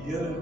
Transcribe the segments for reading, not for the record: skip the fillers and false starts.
Die Here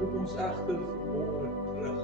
roep ons egter vanmôre terug.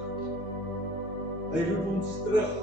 Hy roep ons terug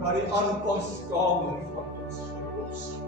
na die aanpaskamer van ons verlossing.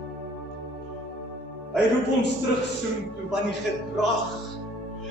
Hy roep ons terug soontoe, want die gedrag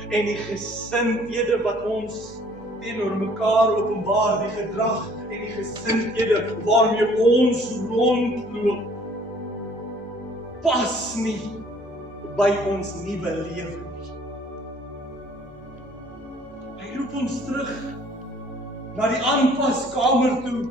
en die gesindhede wat ons teenoor mekaar openbaar, die gedrag en die gesindhede waarmee ons rondloop, pas nie by ons nuwe lewe nie. Hy roep ons terug na die aanpaskamer toe,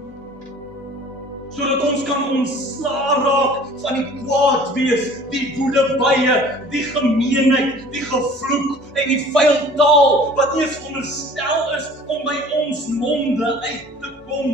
sodat ons kan ontslae raak van die kwaad wees, die woedebuie, die gemeenheid, die gevloek en die vuil taal wat eers veronderstel is om by ons monde uit te kom.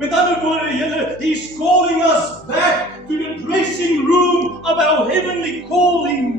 Met ander woorde, He's calling us back to the dressing room of our heavenly calling.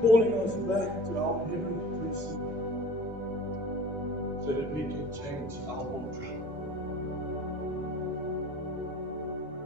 Calling us back to our heavenly prison so that we can change our wardrobe,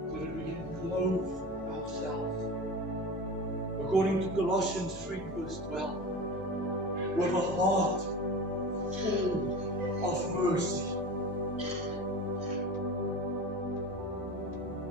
so that we can clothe ourselves, according to Colossians 3 verse 12, with a heart full of mercy,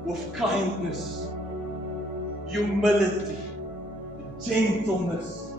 with kindness, humility, gentleness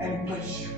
and patience.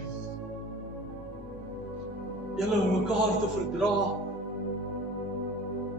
Julle om mekaar te verdra,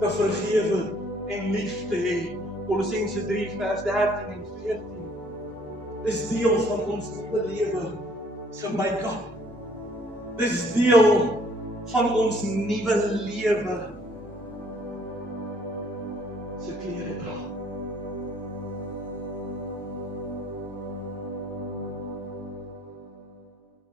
te vergewe en lief te hê. Kolossense 3 vers 13 en 14. Dis deel van ons nuwe lewe se make-up. Dis deel van ons nuwe lewe